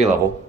Re-level.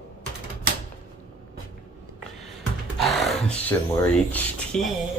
Schindler HT.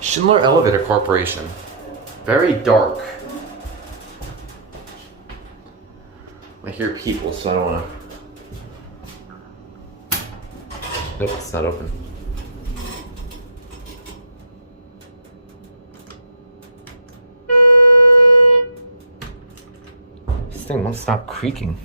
Schindler Elevator Corporation. Very dark. I hear people, so I don't want to. Nope, it's not open. This thing won't stop creaking.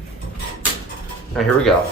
Alright, here we go.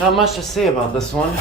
Not much to say about this one.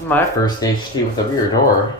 My first HT with a rear door.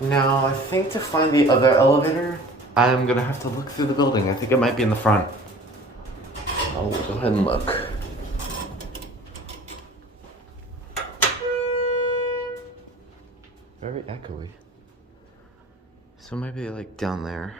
Now, I think to find the other elevator, I'm gonna have to look through the building. I think it might be in the front. I'll go ahead and look. Very echoey. So maybe like down there.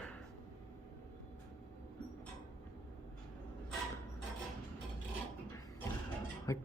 Like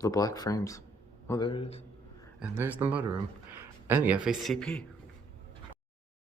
the black frames. Oh, there it is. And there's the motorroom. And the FACP.